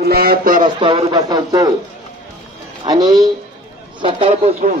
तुला त्या रस्त्यावर बसायचं आणि सकाळपासून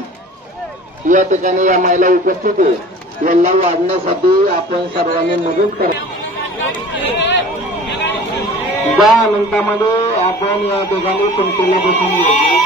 या ठिकाणी या महिला उपस्थित आहे यांना वाढण्यासाठी आपण सर्वांनी मदत करा. 10 मिनिटांमध्ये आपण या ठिकाणी पंक्तीला बसून येऊ.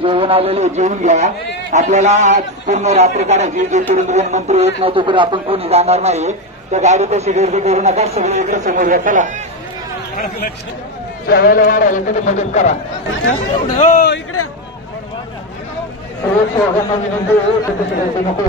जेवण आलेले जेवून घ्या. आपल्याला पूर्ण रात्र काढायची. जोपर्यंत वन मंत्री येत नव्हतो तर आपण कोणी जाणार नाही. त्या गाडीपाशी गर्दी करू नका. सगळे इकडे समोर घ्या. चला जेवायला वाढायला कधी मदत करा. सर्वोच्च विनंती नको.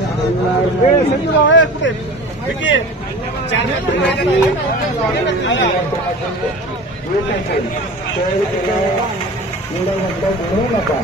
बनवू नका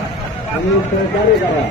आणि सहकार्य करा.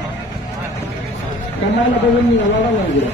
कमायला बघून मी वाढा लागेल.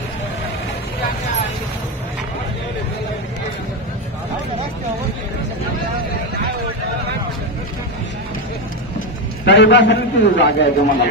साहेबांसाठी जागा आहे तुम्हाला.